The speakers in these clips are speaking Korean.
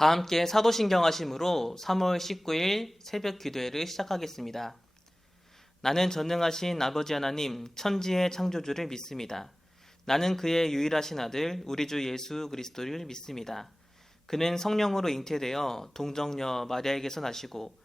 다 함께 사도신경 하심으로 3월 19일 새벽 기도회를 시작하겠습니다. 나는 전능하신 아버지 하나님 천지의 창조주를 믿습니다. 나는 그의 유일하신 아들 우리 주 예수 그리스도를 믿습니다. 그는 성령으로 잉태되어 동정녀 마리아에게서 나시고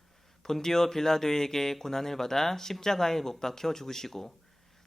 본디오 빌라도에게 고난을 받아 십자가에 못 박혀 죽으시고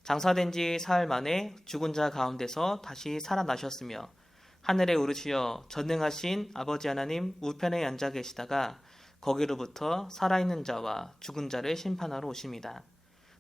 장사된 지 사흘 만에 죽은 자 가운데서 다시 살아나셨으며 하늘에 오르시어 전능하신 아버지 하나님 우편에 앉아 계시다가 거기로부터 살아있는 자와 죽은 자를 심판하러 오십니다.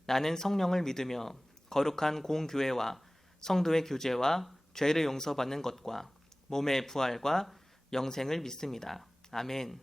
나는 성령을 믿으며 거룩한 공교회와 성도의 교제와 죄를 용서받는 것과 몸의 부활과 영생을 믿습니다. 아멘.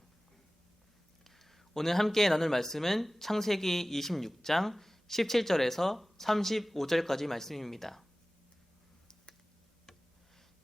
오늘 함께 나눌 말씀은 창세기 26장 17절에서 35절까지 말씀입니다.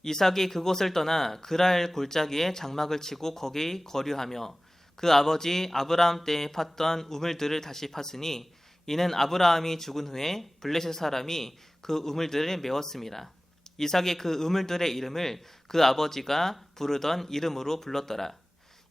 이삭이 그곳을 떠나 그랄 골짜기에 장막을 치고 거기 거류하며 그 아버지 아브라함 때에 팠던 우물들을 다시 팠으니 이는 아브라함이 죽은 후에 블레셋 사람이 그 우물들을 메웠습니다. 이삭이 그 우물들의 이름을 그 아버지가 부르던 이름으로 불렀더라.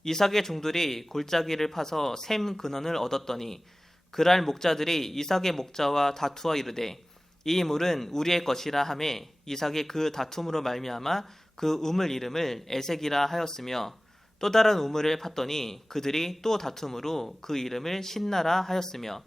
이삭의 종들이 골짜기를 파서 샘 근원을 얻었더니 그랄 목자들이 이삭의 목자와 다투어 이르되 이 물은 우리의 것이라 하매 이삭이 그 다툼으로 말미암아 그 우물 이름을 에색이라 하였으며 또 다른 우물을 팠더니 그들이 또 다툼으로 그 이름을 신나라 하였으며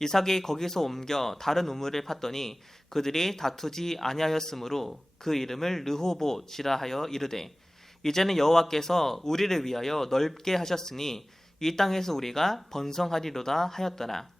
이삭이 거기서 옮겨 다른 우물을 팠더니 그들이 다투지 아니하였으므로 그 이름을 르호봇이라 하여 이르되 이제는 여호와께서 우리를 위하여 넓게 하셨으니 이 땅에서 우리가 번성하리로다 하였더라.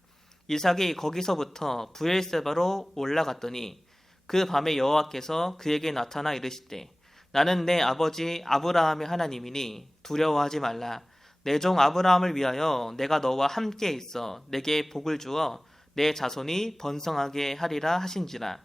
이삭이 거기서부터 브엘세바로 올라갔더니 그 밤에 여호와께서 그에게 나타나 이르시되 나는 내 아버지 아브라함의 하나님이니 두려워하지 말라. 내 종 아브라함을 위하여 내가 너와 함께 있어 내게 복을 주어 내 자손이 번성하게 하리라 하신지라.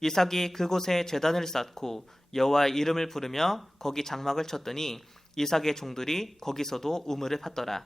이삭이 그곳에 제단을 쌓고 여호와의 이름을 부르며 거기 장막을 쳤더니 이삭의 종들이 거기서도 우물을 팠더라.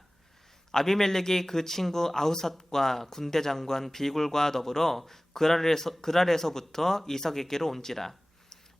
아비멜렉이 그 친구 아우삿과 군대 장관 비굴과 더불어 그랄에서부터 이삭에게로 온지라.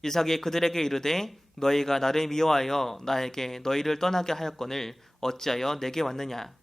이삭이 그들에게 이르되 너희가 나를 미워하여 나에게 너희를 떠나게 하였거늘 어찌하여 내게 왔느냐.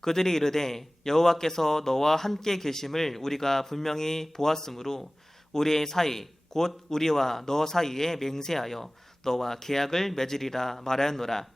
그들이 이르되 여호와께서 너와 함께 계심을 우리가 분명히 보았으므로 우리의 사이 곧 우리와 너 사이에 맹세하여 너와 계약을 맺으리라 말하였노라.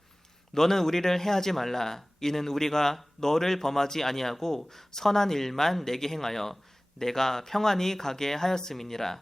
너는 우리를 해하지 말라. 이는 우리가 너를 범하지 아니하고 선한 일만 내게 행하여 내가 평안히 가게 하였음이니라.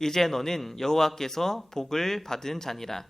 이제 너는 여호와께서 복을 받은 자니라.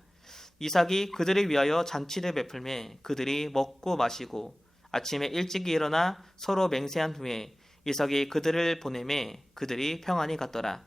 이삭이 그들을 위하여 잔치를 베풀매 그들이 먹고 마시고 아침에 일찍 일어나 서로 맹세한 후에 이삭이 그들을 보내매 그들이 평안히 갔더라.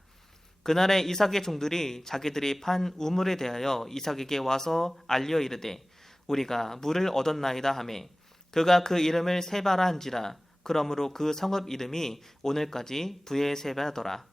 그날에 이삭의 종들이 자기들이 판 우물에 대하여 이삭에게 와서 알려 이르되 우리가 물을 얻었나이다 하매 그가 그 이름을 세바라 한지라. 그러므로 그 성읍 이름이 오늘까지 브엘세바더라.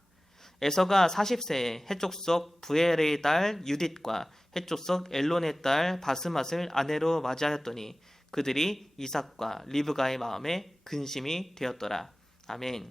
에서가 40세에 해족속 부엘의 딸 유딧과 해족속 엘론의 딸 바스맛을 아내로 맞이하였더니 그들이 이삭과 리브가의 마음에 근심이 되었더라. 아멘.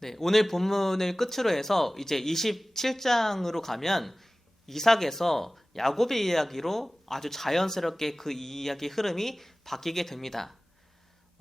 네, 오늘 본문을 끝으로 해서 이제 27장으로 가면 이삭에서 야곱의 이야기로 아주 자연스럽게 그 이야기 흐름이 바뀌게 됩니다.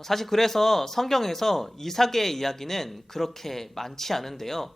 사실 그래서 성경에서 이삭의 이야기는 그렇게 많지 않은데요.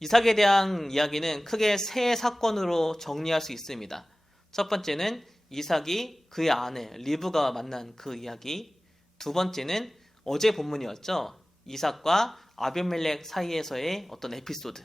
이삭에 대한 이야기는 크게 세 사건으로 정리할 수 있습니다. 첫 번째는 이삭이 그의 아내 리브가와 만난 그 이야기. 두 번째는 어제 본문이었죠. 이삭과 아비멜렉 사이에서의 어떤 에피소드.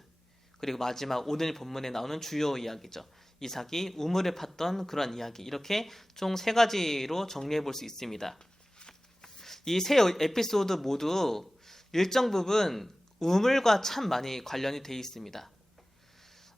그리고 마지막 오늘 본문에 나오는 주요 이야기죠. 이삭이 우물을 팠던 그런 이야기. 이렇게 총 세 가지로 정리해 볼 수 있습니다. 이 세 에피소드 모두 일정 부분 우물과 참 많이 관련이 되어 있습니다.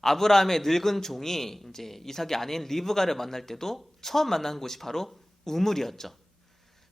아브라함의 늙은 종이 이제 이삭의 아내인 리브가를 만날 때도 처음 만난 곳이 바로 우물이었죠.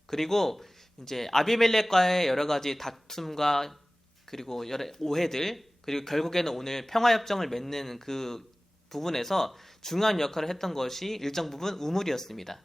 그리고 이제 아비멜렉과의 여러 가지 다툼과 그리고 여러 오해들 그리고 결국에는 오늘 평화협정을 맺는 그 부분에서 중요한 역할을 했던 것이 일정 부분 우물이었습니다.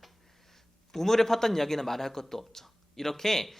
우물을 팠던 이야기는 말할 것도 없죠. 이렇게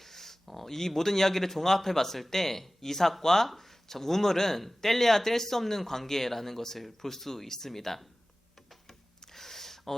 이 모든 이야기를 종합해 봤을 때 이삭과 우물은 뗄래야 뗄 수 없는 관계라는 것을 볼 수 있습니다.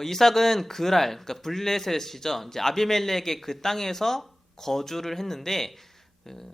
이삭은 그랄, 그러니까 블레셋이죠. 이제 아비멜렉의 그 땅에서 거주를 했는데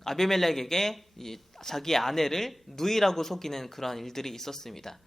아비멜렉에게 자기 아내를 누이라고 속이는 그러한 일들이 있었습니다.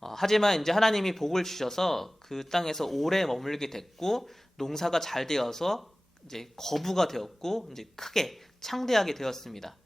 하지만 이제 하나님이 복을 주셔서 그 땅에서 오래 머물게 됐고 농사가 잘 되어서 이제 거부가 되었고 이제 크게 창대하게 되었습니다.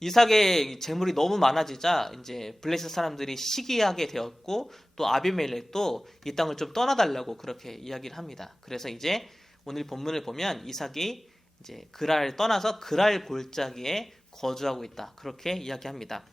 이삭의 재물이 너무 많아지자 이제 블레셋 사람들이 시기하게 되었고 또 아비멜렉도 이 땅을 좀 떠나달라고 그렇게 이야기를 합니다. 그래서 이제 오늘 본문을 보면 이삭이 이제 그랄을 떠나서 그랄 골짜기에 거주하고 있다. 그렇게 이야기합니다.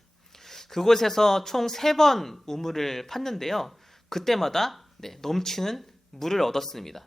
그곳에서 총 3번 우물을 팠는데요. 그때마다 넘치는 물을 얻었습니다.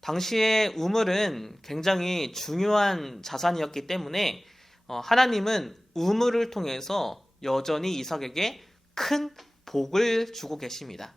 당시에 우물은 굉장히 중요한 자산이었기 때문에 하나님은 우물을 통해서 여전히 이삭에게 큰 복을 주고 계십니다.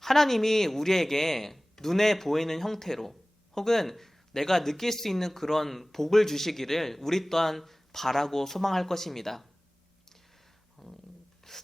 하나님이 우리에게 눈에 보이는 형태로 혹은 내가 느낄 수 있는 그런 복을 주시기를 우리 또한 바라고 소망할 것입니다.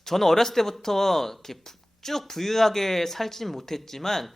저는 어렸을 때부터 이렇게 쭉 부유하게 살진 못했지만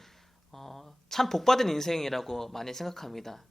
참 복받은 인생이라고 많이 생각합니다.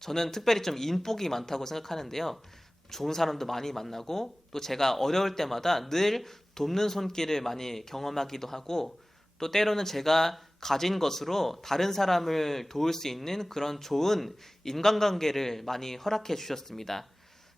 저는 특별히 좀 인복이 많다고 생각하는데요. 좋은 사람도 많이 만나고 또 제가 어려울 때마다 늘 돕는 손길을 많이 경험하기도 하고 또 때로는 제가 가진 것으로 다른 사람을 도울 수 있는 그런 좋은 인간관계를 많이 허락해 주셨습니다.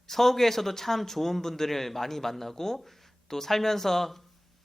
서울교회에서도 참 좋은 분들을 많이 만나고 또 살면서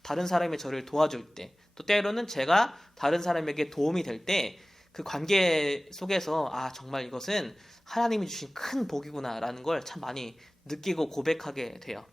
다른 사람이 저를 도와줄 때 또 때로는 제가 다른 사람에게 도움이 될 때 그 관계 속에서 정말 이것은 하나님이 주신 큰 복이구나 라는 걸 참 많이 느끼고 고백하게 돼요.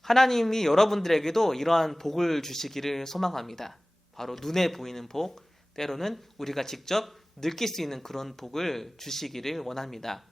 하나님이 여러분들에게도 이러한 복을 주시기를 소망합니다. 바로 눈에 보이는 복, 때로는 우리가 직접 느낄 수 있는 그런 복을 주시기를 원합니다.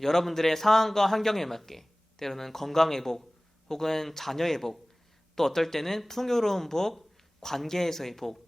여러분들의 상황과 환경에 맞게 때로는 건강의 복, 혹은 자녀의 복, 또 어떨 때는 풍요로운 복, 관계에서의 복,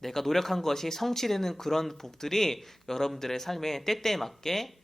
내가 노력한 것이 성취되는 그런 복들이 여러분들의 삶에 때때에 맞게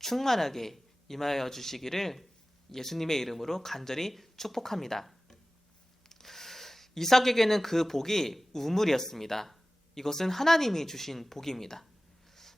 충만하게 임하여 주시기를 예수님의 이름으로 간절히 축복합니다. 이삭에게는 그 복이 우물이었습니다. 이것은 하나님이 주신 복입니다.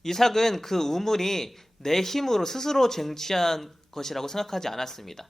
이삭은 그 우물이 내 힘으로 스스로 쟁취한 것이라고 생각하지 않았습니다.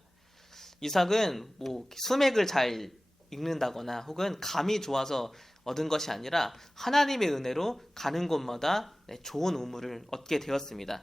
이삭은 수맥을 잘 읽는다거나 혹은 감이 좋아서 얻은 것이 아니라 하나님의 은혜로 가는 곳마다 좋은 우물을 얻게 되었습니다.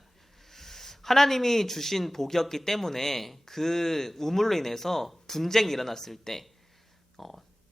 하나님이 주신 복이었기 때문에 그 우물로 인해서 분쟁이 일어났을 때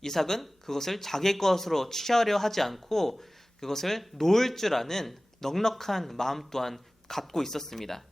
이삭은 그것을 자기 것으로 취하려 하지 않고 그것을 놓을 줄 아는 넉넉한 마음 또한 갖고 있었습니다.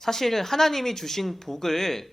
사실 하나님이 주신 복을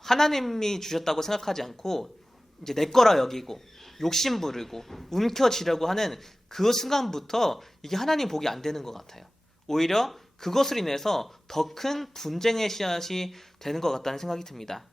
하나님이 주셨다고 생각하지 않고 이제 내 거라 여기고 욕심 부리고 움켜쥐려고 하는 그 순간부터 이게 하나님 복이 안 되는 것 같아요. 오히려 그것으로 인해서 더 큰 분쟁의 씨앗이 되는 것 같다는 생각이 듭니다.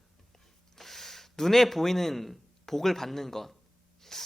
눈에 보이는 복을 받는 것,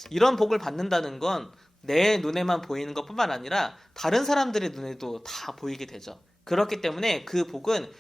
이런 복을 받는다는 건 내 눈에만 보이는 것뿐만 아니라 다른 사람들의 눈에도 다 보이게 되죠. 그렇기 때문에 그 복은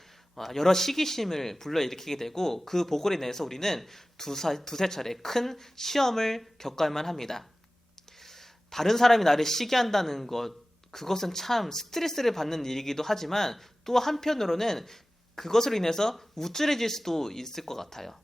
여러 시기심을 불러일으키게 되고 그 복으로 인해서 우리는 두세 차례 큰 시험을 겪을만 합니다. 다른 사람이 나를 시기한다는 것, 그것은 참 스트레스를 받는 일이기도 하지만 또 한편으로는 그것으로 인해서 우쭐해질 수도 있을 것 같아요.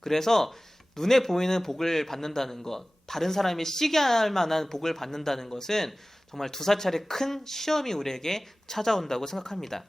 그래서 눈에 보이는 복을 받는다는 것, 다른 사람이 시기할 만한 복을 받는다는 것은 정말 두세 차례 큰 시험이 우리에게 찾아온다고 생각합니다.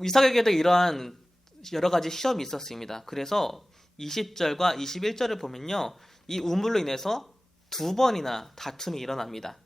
이삭에게도 이러한 여러 가지 시험이 있었습니다. 그래서 20절과 21절을 보면요, 이 우물로 인해서 2번이나 다툼이 일어납니다.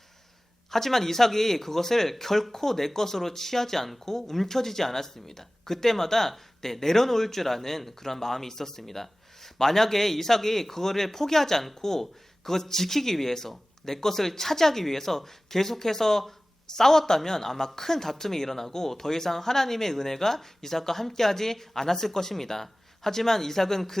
하지만 이삭이 그것을 결코 내 것으로 취하지 않고 움켜쥐지 않았습니다. 그때마다 내려놓을 줄 아는 그런 마음이 있었습니다. 만약에 이삭이 그거를 포기하지 않고 그것을 지키기 위해서, 내 것을 차지하기 위해서 계속해서 싸웠다면 아마 큰 다툼이 일어나고 더 이상 하나님의 은혜가 이삭과 함께하지 않았을 것입니다. 하지만 이삭은 그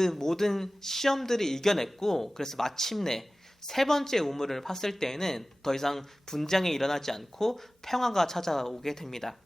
모든 시험들을 이겨냈고 그래서 마침내 3번째 우물을 팠을 때에는 더 이상 분쟁이 일어나지 않고 평화가 찾아오게 됩니다.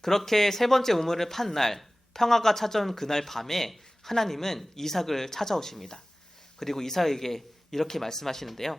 그렇게 3번째 우물을 판 날, 평화가 찾아온 그날 밤에 하나님은 이삭을 찾아오십니다. 그리고 이삭에게 이렇게 말씀하시는데요.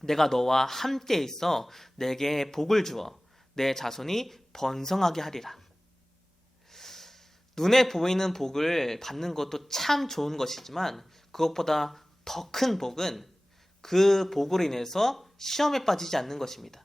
내가 너와 함께 있어 내게 복을 주어 내 자손이 번성하게 하리라. 눈에 보이는 복을 받는 것도 참 좋은 것이지만 그것보다 더 큰 복은 그 복으로 인해서 시험에 빠지지 않는 것입니다.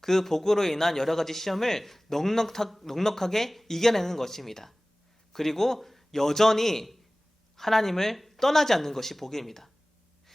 그 복으로 인한 여러 가지 시험을 넉넉하게 이겨내는 것입니다. 그리고 여전히 하나님을 떠나지 않는 것이 복입니다.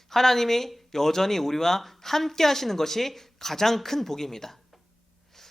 하나님이 여전히 우리와 함께 하시는 것이 가장 큰 복입니다.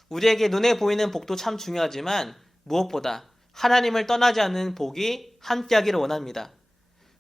우리에게 눈에 보이는 복도 참 중요하지만 무엇보다 하나님을 떠나지 않는 복이 함께하기를 원합니다.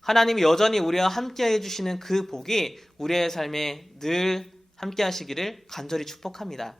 하나님이 여전히 우리와 함께 해주시는 그 복이 우리의 삶에 늘 함께 하시기를 간절히 축복합니다.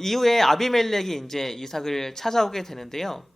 이후에 아비멜렉이 이제 이삭을 찾아오게 되는데요.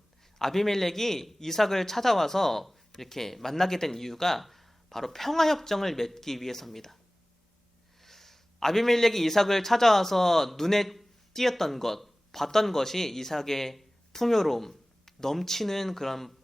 아비멜렉이 이삭을 찾아와서 이렇게 만나게 된 이유가 바로 평화협정을 맺기 위해서입니다. 아비멜렉이 이삭을 찾아와서 눈에 띄었던 것, 봤던 것이 이삭의 풍요로움, 넘치는 그런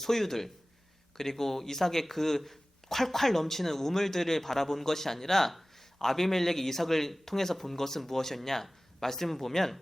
소유들, 그리고 이삭의 그 콸콸 넘치는 우물들을 바라본 것이 아니라 아비멜렉이 이삭을 통해서 본 것은 무엇이었냐? 말씀을 보면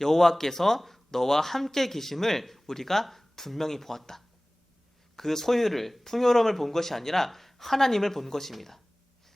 여호와께서 너와 함께 계심을 우리가 분명히 보았다. 그 소유를, 풍요로움을 본 것이 아니라 하나님을 본 것입니다.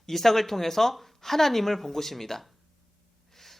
이삭을 통해서 하나님을 본 것입니다.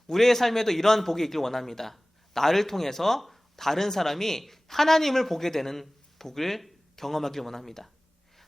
우리의 삶에도 이러한 복이 있길 원합니다. 나를 통해서 다른 사람이 하나님을 보게 되는 복을 경험하길 원합니다.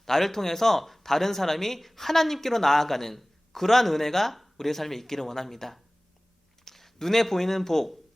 나를 통해서 다른 사람이 하나님께로 나아가는 그러한 은혜가 우리의 삶에 있기를 원합니다. 눈에 보이는 복,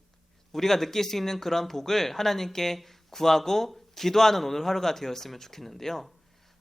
우리가 느낄 수 있는 그런 복을 하나님께 구하고 기도하는 오늘 하루가 되었으면 좋겠는데요.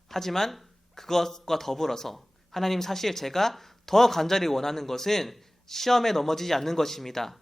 하지만 그것과 더불어서 하나님, 사실 제가 더 간절히 원하는 것은 시험에 넘어지지 않는 것입니다.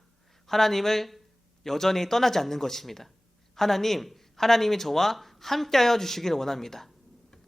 하나님을 여전히 떠나지 않는 것입니다. 하나님이 저와 함께하여 주시기를 원합니다.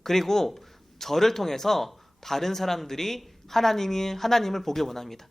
그리고 저를 통해서 다른 사람들이 하나님을 보길 원합니다.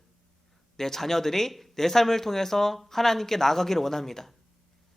내 자녀들이 내 삶을 통해서 하나님께 나아가기를 원합니다.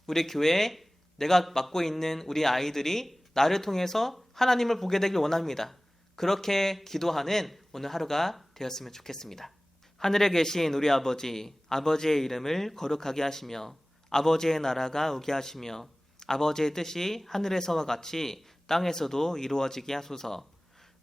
우리 교회에 내가 맡고 있는 우리 아이들이 나를 통해서 하나님을 보게 되길 원합니다. 그렇게 기도하는 오늘 하루가 되었으면 좋겠습니다. 하늘에 계신 우리 아버지, 아버지의 이름을 거룩하게 하시며 아버지의 나라가 오게 하시며 아버지의 뜻이 하늘에서와 같이 땅에서도 이루어지게 하소서.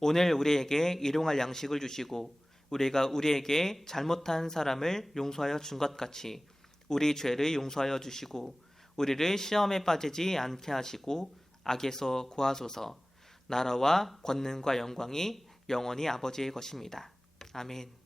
오늘 우리에게 일용할 양식을 주시고 우리가 우리에게 잘못한 사람을 용서하여 준 것 같이 우리 죄를 용서하여 주시고 우리를 시험에 빠지지 않게 하시고 악에서 구하소서. 나라와 권능과 영광이 영원히 아버지의 것입니다. 아멘.